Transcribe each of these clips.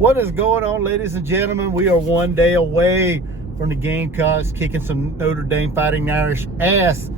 What is going on, ladies and gentlemen? We are one day away from the Gamecocks kicking some Notre Dame Fighting Irish ass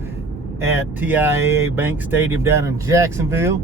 at TIAA Bank Stadium down in Jacksonville.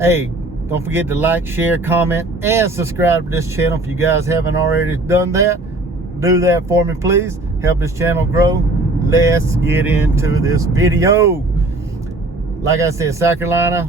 Hey, don't forget to like, share, comment, and subscribe to this channel if you guys haven't already done that. Do that for me, please. Help this channel grow. Let's get into this video. Like I said, South Carolina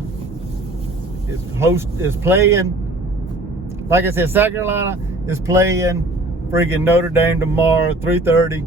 is playing. Like I said, South Carolina is playing freaking Notre Dame tomorrow at 3:30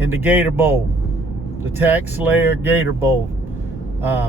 in the Gator Bowl, the TaxSlayer Gator Bowl.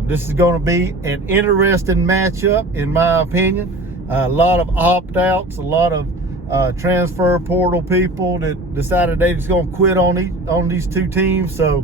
This is going to be an interesting matchup, in my opinion. A lot of opt-outs, a lot of transfer portal people that decided they was going to quit on these two teams. So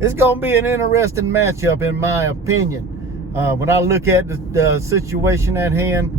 it's going to be an interesting matchup, in my opinion. When I look at the situation at hand,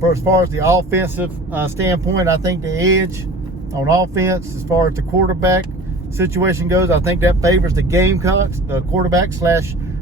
for as far as the offensive standpoint, I think the edge on offense, as far as the quarterback situation goes, I think that favors the Gamecocks, the quarterback /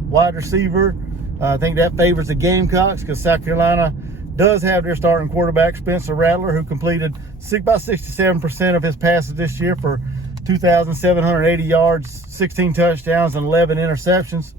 wide receiver. I think that favors the Gamecocks because South Carolina does have their starting quarterback, Spencer Rattler, who completed about 67% of his passes this year for 2,780 yards, 16 touchdowns, and 11 interceptions.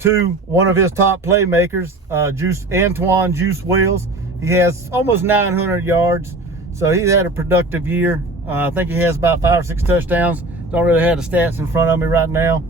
To one of his top playmakers, Antoine Juice Wells. He has almost 900 yards, so he's had a productive year. I think he has about 5 or 6 touchdowns. Don't really have the stats in front of me right now,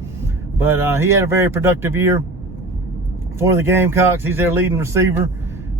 but he had a very productive year for the Gamecocks. He's their leading receiver.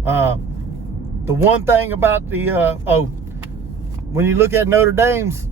The one thing about when you look at Notre Dame's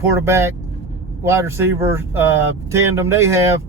quarterback, wide receiver tandem they have,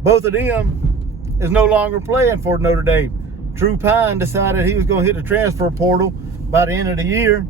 both of them is no longer playing for Notre Dame. Drew Pine decided he was going to hit the transfer portal by the end of the year,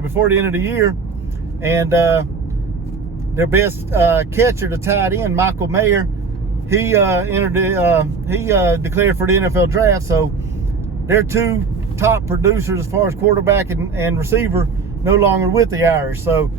before the end of the year, and their best catcher, the tight end, Michael Mayer, he declared for the NFL draft. So their two top producers as far as quarterback and receiver no longer with the Irish. So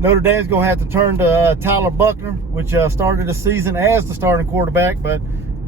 Notre Dame's going to have to turn to Tyler Buckner, which started the season as the starting quarterback, but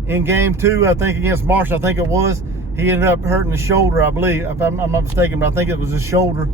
in game 2, I think against Marshall, I think it was, he ended up hurting his shoulder, I believe, if I'm not mistaken, but I think it was his shoulder.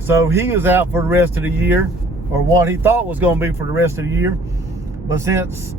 So he was out for the rest of the year, or what he thought was going to be for the rest of the year. But since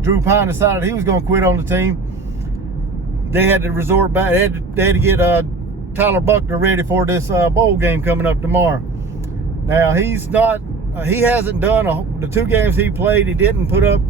Drew Pine decided he was going to quit on the team, they had to resort back. They had to get Tyler Buckner ready for this bowl game coming up tomorrow. Now, he hasn't done the 2 games he played. He didn't put up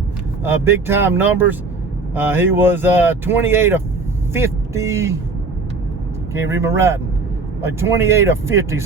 big time numbers. He was 28 of 50. Can't read my writing. Like 28 of 50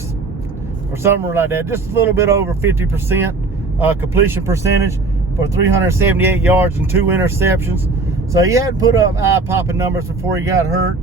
or something like that. Just a little bit over 50% completion percentage for 378 yards and 2 interceptions. So he hadn't put up eye-popping numbers before he got hurt.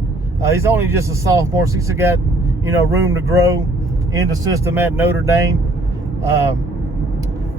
He's only just a sophomore, so he's still got room to grow in the system at Notre Dame.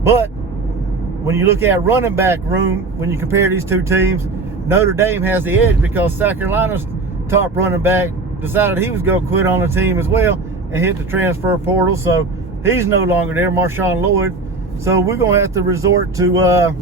But when you look at running back room, when you compare these two teams, Notre Dame has the edge because South Carolina's top running back decided he was going to quit on the team as well and hit the transfer portal. So he's no longer there, Marshawn Lloyd. So we're going to have to resort to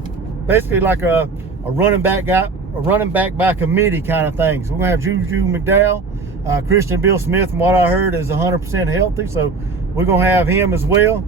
basically like a running back by committee kind of thing. So we're going to have Juju McDowell. Christian Bill Smith, from what I heard, is 100% healthy. So we're going to have him as well.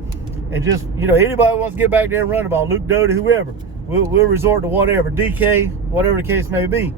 And just, anybody wants to get back there and run the ball, Luke Doty, whoever, we'll resort to whatever, DK, whatever the case may be.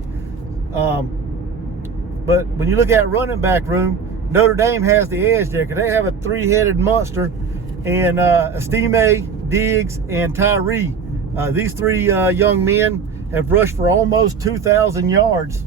But when you look at running back room, Notre Dame has the edge there because they have a 3-headed monster in Estime, Diggs, and Tyree. These 3 young men have rushed for almost 2,000 yards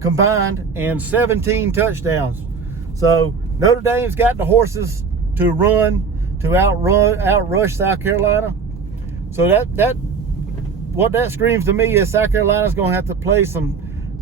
combined and 17 touchdowns. So Notre Dame's got the horses to outrush South Carolina. So what that screams to me is South Carolina's going to have to play some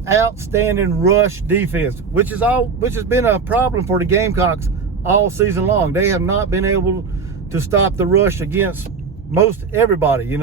outstanding rush defense, which has been a problem for the Gamecocks all season long. They have not been able to stop the rush against most everybody.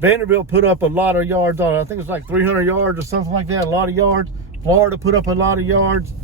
Vanderbilt put up a lot of yards on it. I think it's like 300 yards or something like that, a lot of yards. Florida put up a lot of yards.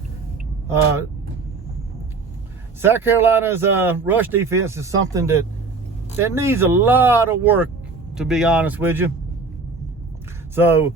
South Carolina's rush defense is something that needs a lot of work, to be honest with you. So,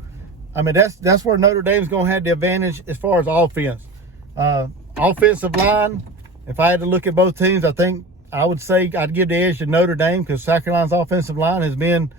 I mean, that's where Notre Dame's going to have the advantage as far as offense. offensive line, if I had to look at both teams, I think I would say I'd give the edge to Notre Dame because South Carolina's offensive line has been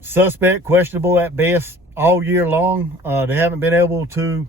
suspect, questionable at best all year long. They haven't been able to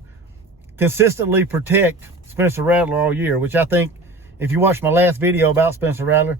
consistently protect Spencer Rattler all year, which I think, if you watched my last video about Spencer Rattler,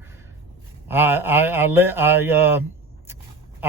I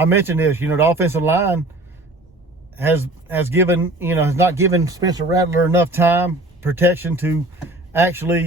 mentioned this. You know, the offensive line has not given Spencer Rattler enough time, protection to actually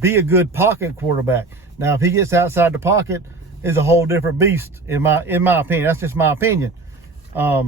be a good pocket quarterback. Now, if he gets outside the pocket, is a whole different beast in my opinion. That's just my opinion. But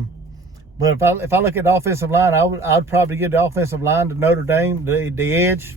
if I look at the offensive line, I'd probably give the offensive line to Notre Dame, the edge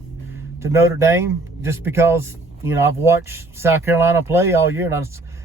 to Notre Dame, just because, you know, I've watched South Carolina play all year, and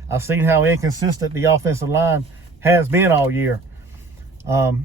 I've seen how inconsistent the offensive line has been all year. But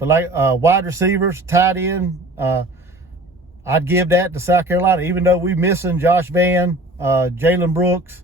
like wide receivers, tight end, I'd give that to South Carolina, even though we're missing Josh Vann, Jalen Brooks.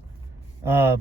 I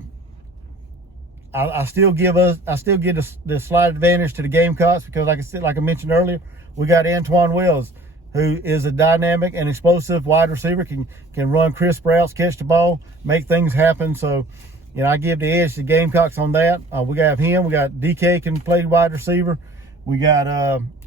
still give the slight advantage to the Gamecocks because, like I mentioned earlier, we got Antoine Wells, who is a dynamic and explosive wide receiver, can run crisp routes, catch the ball, make things happen. So, you know, I give the edge to the Gamecocks on that. We got him. We got DK can play wide receiver. We got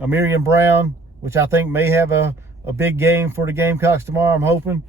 Amarian Brown, which I think may have a big game for the Gamecocks tomorrow, I'm hoping.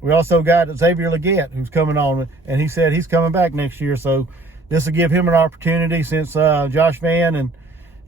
We also got Xavier Legette, who's coming on, and he said he's coming back next year. So this will give him an opportunity since Josh Vann and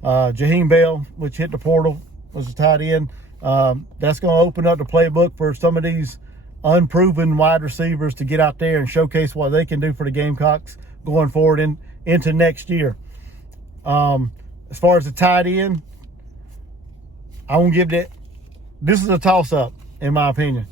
Jaheim Bell, which hit the portal, was a tight end. That's going to open up the playbook for some of these unproven wide receivers to get out there and showcase what they can do for the Gamecocks going forward into next year. As far as the tight end, I won't give that. This is a toss-up, in my opinion.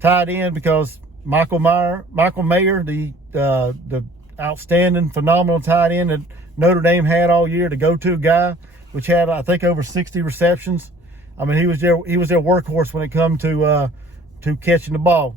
Tight end, because Michael Mayer, the outstanding, phenomenal tight end that Notre Dame had all year, the go-to guy, which had, I think, over 60 receptions. I mean, he was their workhorse when it come to catching the ball.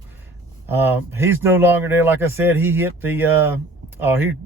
He's no longer there. Like I said, he hit he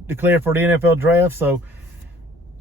declared for the NFL draft. So,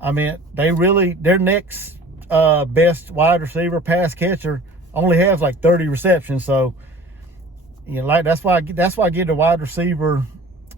I mean, their next best wide receiver, pass catcher, only has like 30 receptions. So, you know, like that's why I give the wide receiver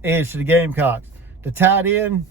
edge to the Gamecocks. The tight end,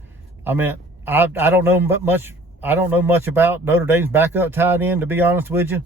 I mean, I don't know much. I don't know much about Notre Dame's backup tight end, to be honest with you.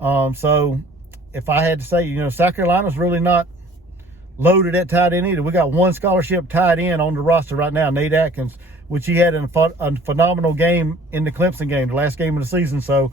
So if I had to say, you know, South Carolina's really not loaded at tight end either. We got one scholarship tight end on the roster right now, Nate Atkins, which he had a phenomenal game in the Clemson game, the last game of the season. So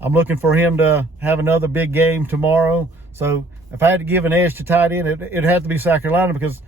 I'm looking for him to have another big game tomorrow. So if I had to give an edge to tight end, it'd have to be South Carolina, because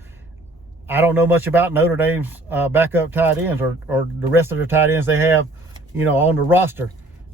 I don't know much about Notre Dame's backup tight ends or the rest of the tight ends they have, you know, on the roster.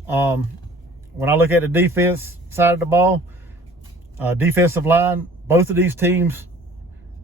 When I look at the defense side of the ball, defensive line, both of these teams,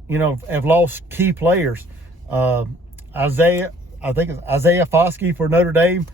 you know, have lost key players. Isaiah Foskey for Notre Dame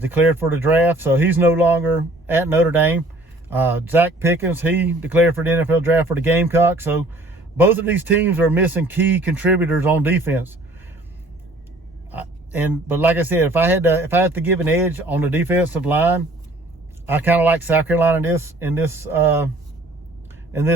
declared for the draft, so he's no longer at Notre Dame. Zach Pickens, he declared for the NFL draft for the Gamecocks. So both of these teams are missing key contributors on defense. But like I said, if I had to give an edge on the defensive line, I kind of like South Carolina in this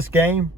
game.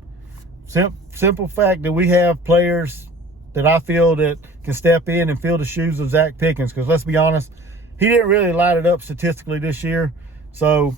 Simple fact that we have players that I feel that can step in and fill the shoes of Zach Pickens. Because let's be honest, he didn't really light it up statistically this year. So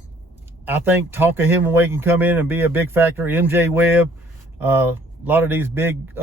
I think Tonka Hemingway can come in and be a big factor. MJ Webb, a lot of these big,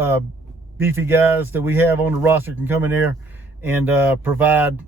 beefy guys that we have on the roster can come in there and provide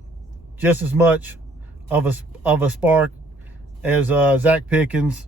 just as much of a spark as Zach Pickens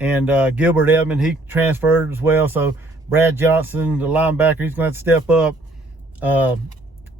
and Gilbert Edmond. He transferred as well. So Brad Johnson, the linebacker, he's going to step up.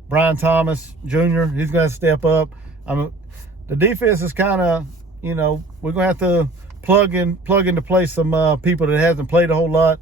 Brian Thomas Jr., he's going to step up. The defense is kind of, you know, we're going to have to plug into place some people that hasn't played a whole lot.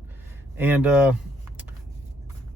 And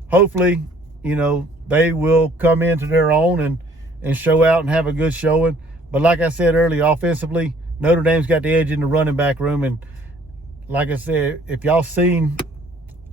hopefully, you know, they will come into their own and show out and have a good showing. But like I said earlier, offensively, Notre Dame's got the edge in the running back room. And like I said, if y'all seen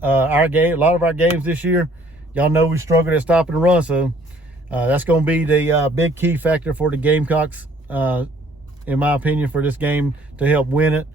our game, a lot of our games this year, y'all know we struggled at stopping the run. So that's going to be the big key factor for the Gamecocks in my opinion, for this game to help win it.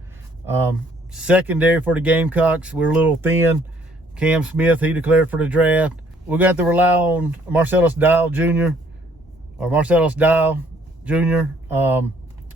Secondary for the Gamecocks, we're a little thin. Cam Smith, he declared for the draft. We're going to have to rely on Marcellus Dial Jr.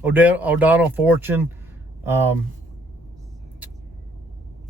O'Donnell Fortune,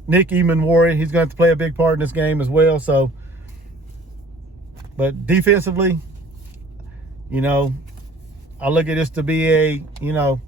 Nick Eamon-Warrior. He's going to have to play a big part in this game as well. So, but defensively, you know, I look at this to be a, you know,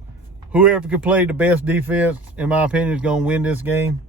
whoever can play the best defense, in my opinion, is going to win this game.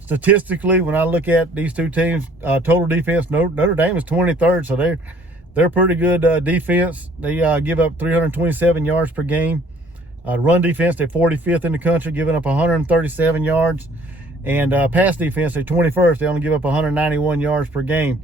Statistically, when I look at these two teams, total defense, Notre Dame is 23rd, so they're pretty good defense. They give up 327 yards per game. Run defense, they're 45th in the country, giving up 137 yards. And pass defense, they're 21st. They only give up 191 yards per game.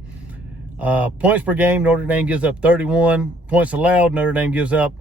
Points per game, Notre Dame gives up 31. Points allowed, Notre Dame gives up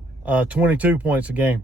22 points a game.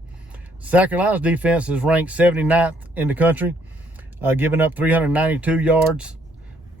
South Carolina's defense is ranked 79th in the country, giving up 392 yards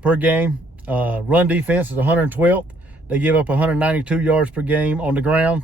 per game. Run defense is 112th. They give up 192 yards per game on the ground.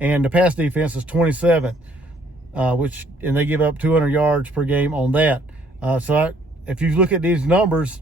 And the pass defense is 27th, and they give up 200 yards per game on that. If you look at these numbers,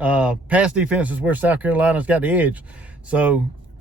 pass defense is where South Carolina's got the edge.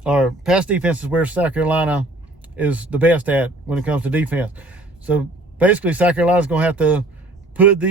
Or pass defense is where South Carolina is the best at when it comes to defense. So basically, South Carolina's going to have to put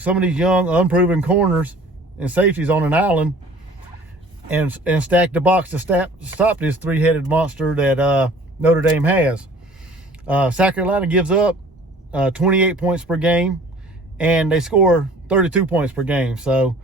some of these young, unproven corners and safeties on an island and stack the box to stop this three-headed monster that Notre Dame has. South Carolina gives up 28 points per game, and they score 32 points per game. So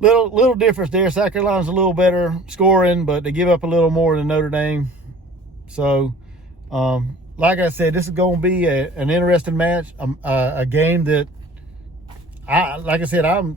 little difference there. South Carolina's a little better scoring, but they give up a little more than Notre Dame. So, like I said, this is going to be an interesting match, a game that I'm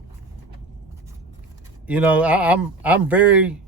very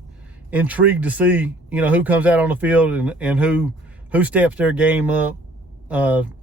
intrigued to see, you know, who comes out on the field and who steps their game up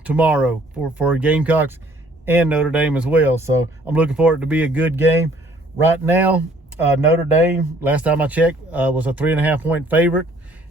tomorrow for Gamecocks and Notre Dame as well. So I'm looking for it to be a good game. Right now, Notre Dame, last time I checked, was a 3.5-point favorite,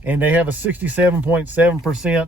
and they have a 67.7%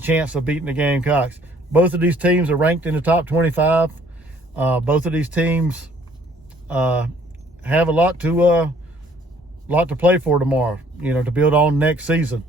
chance of beating the Gamecocks. Both of these teams are ranked in the top 25. Both of these teams have a lot to play for tomorrow, you know, to build on next season.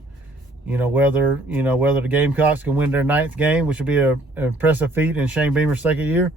Whether the Gamecocks can win their 9th game, which would be an impressive feat in Shane Beamer's 2nd year.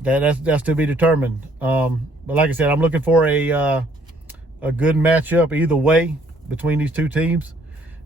That's to be determined. But like I said, I'm looking for a good matchup either way between these two teams.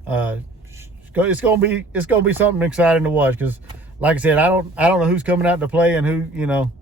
It's gonna be something exciting to watch, because, like I said, I don't know who's coming out to play and who, you know.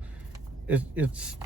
This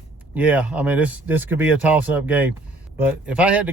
could be a toss-up game. But if I had to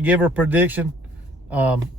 give a prediction, this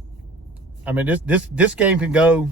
game can go.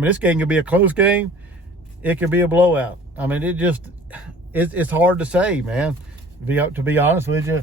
This game can be a close game. It could be a blowout. It's hard to say, man. To be honest with you,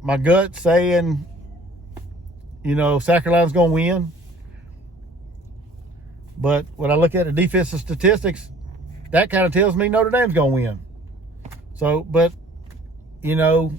my gut saying, you know, South Carolina's going to win. But when I look at the defensive statistics, that kind of tells me Notre Dame's going to win. So, but, you know,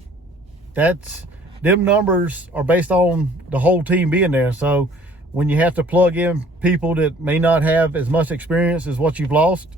them numbers are based on the whole team being there. So when you have to plug in people that may not have as much experience as what you've lost,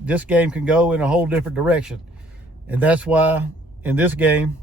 this game can go in a whole different direction. And that's why in this game,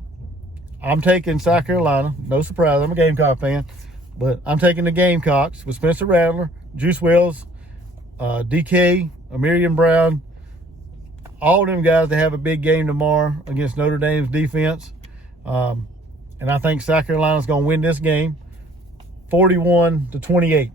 I'm taking South Carolina. No surprise, I'm a Gamecock fan. But I'm taking the Gamecocks with Spencer Rattler, Juice Wells, DK, Amirian Brown, all of them guys that have a big game tomorrow against Notre Dame's defense. And I think South Carolina's going to win this game 41-28.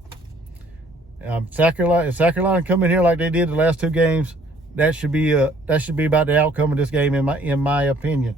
If South Carolina come in here like they did the last two games, that should be about the outcome of this game in my opinion.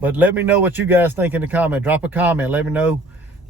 But let me know what you guys think in the comment. Drop a comment. Let me know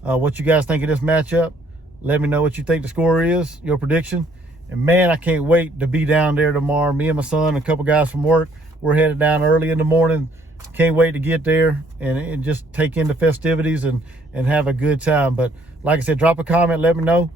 what you guys think of this matchup. Let me know what you think the score is, your prediction. And man, I can't wait to be down there tomorrow. Me and my son and a couple guys from work, we're headed down early in the morning. Can't wait to get there and just take in the festivities and have a good time. But like I said, drop a comment. Let me know.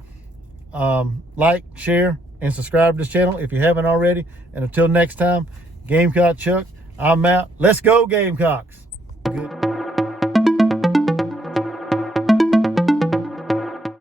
Like, share, and subscribe to this channel if you haven't already. And until next time, Gamecock Chuck, I'm out. Let's go, Gamecocks.